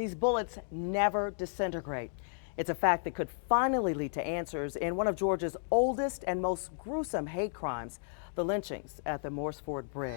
these bullets never disintegrate. It's a fact that could finally lead to answers in one of Georgia's oldest and most gruesome hate crimes, the lynchings at the Morse Ford Bridge.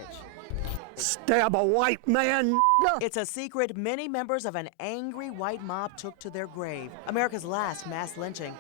Stab a white man. It's a secret many members of an angry white mob took to their grave. America's last mass lynching.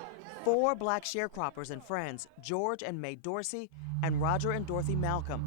4 black sharecroppers and friends, George and May Dorsey and Roger and Dorothy Malcolm,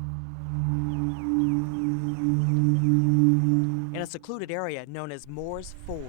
in a secluded area known as Morse Ford.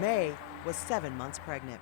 May was 7 months pregnant.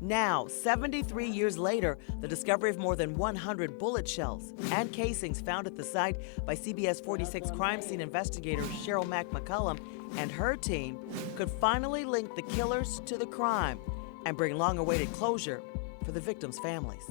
Now, 73 years later, the discovery of more than 100 bullet shells and casings found at the site by CBS 46 crime scene investigator Cheryl McCullum and her team could finally link the killers to the crime and bring long-awaited closure for the victims' families.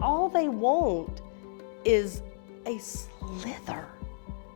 All they want is a slither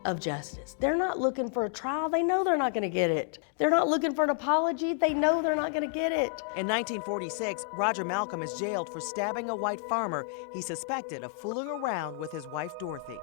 of justice. They're not looking for a trial. They know they're not going to get it. They're not looking for an apology. They know they're not going to get it. In 1946, Roger Malcolm is jailed for stabbing a white farmer he suspected of fooling around with his wife, Dorothy.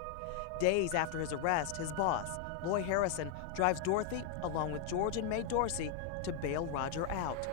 Days after his arrest, his boss, Loy Harrison, drives Dorothy, along with George and May Dorsey, to bail Roger out.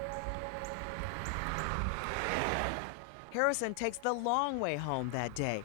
Harrison takes the long way home that day.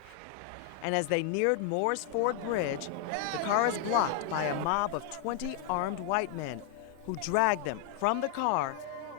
And as they neared Morse Ford Bridge, the car is blocked by a mob of 20 armed white men who drag them from the car,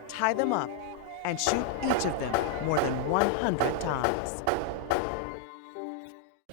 tie them up, and shoot each of them more than 100 times.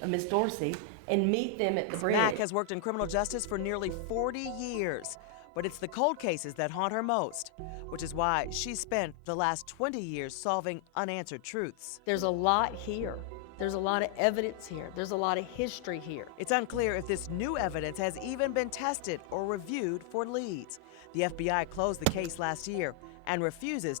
Miss Dorsey, and meet them at the bridge. Mac has worked in criminal justice for nearly 40 years, but it's the cold cases that haunt her most, which is why she's spent the last 20 years solving unanswered truths. There's a lot here. There's a lot of evidence here. There's a lot of history here. It's unclear if this new evidence has even been tested or reviewed for leads. The FBI closed the case last year and refuses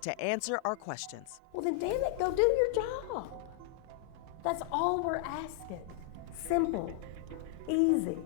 to answer our questions. Well, then damn it, go do your job. That's all we're asking. Simple, easy.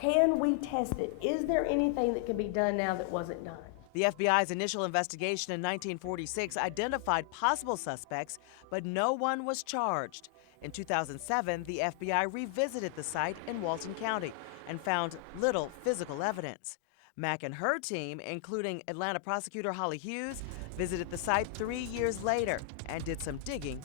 Can we test it? Is there anything that can be done now that wasn't done? The FBI's initial investigation in 1946 identified possible suspects, but no one was charged. In 2007, the FBI revisited the site in Walton County and found little physical evidence. Mac and her team, including Atlanta prosecutor Holly Hughes, visited the site 3 years later and did some digging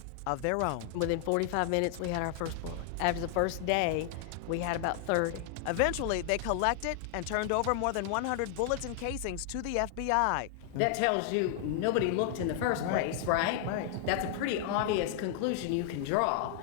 of their own. Within 45 minutes, we had our first bullet. After the first day, we had about 30. Eventually, they collected and turned over more than 100 bullets and casings to the FBI. That tells you nobody looked in the first place, right? Right. That's a pretty obvious conclusion you can draw.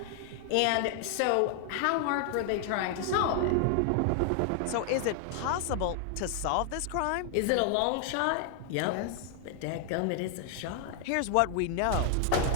And so how hard were they trying to solve it? So is it possible to solve this crime? Is it a long shot? Yep. Yes. But dadgummit, it's a shot. Here's what we know.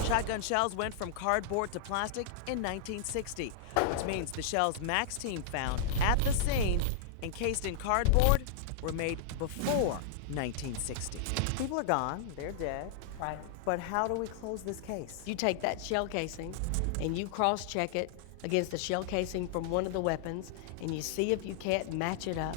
Shotgun shells went from cardboard to plastic in 1960, which means the shells Mac's team found at the scene, encased in cardboard, were made before 1960. People are gone, they're dead. Right. But how do we close this case? You take that shell casing and you cross-check it against the shell casing from one of the weapons, and you see if you can't match it up.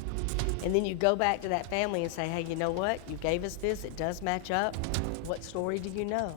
And then you go back to that family and say, hey, you know what? You gave us this, it does match up. What story do you know?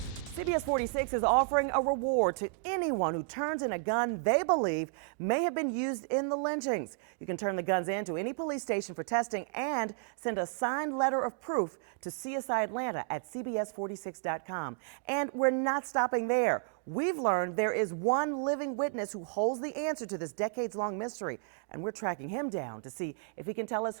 CBS 46 is offering a reward to anyone who turns in a gun they believe may have been used in the lynchings. You can turn the guns in to any police station for testing and send a signed letter of proof to Csi Atlanta at CBS46.com. And we're not stopping there. We've learned there is one living witness who holds the answer to this decades-long mystery, and we're tracking him down to see if he can tell us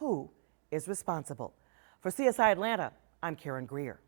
who is responsible. For Csi Atlanta, I'm Karen Greer.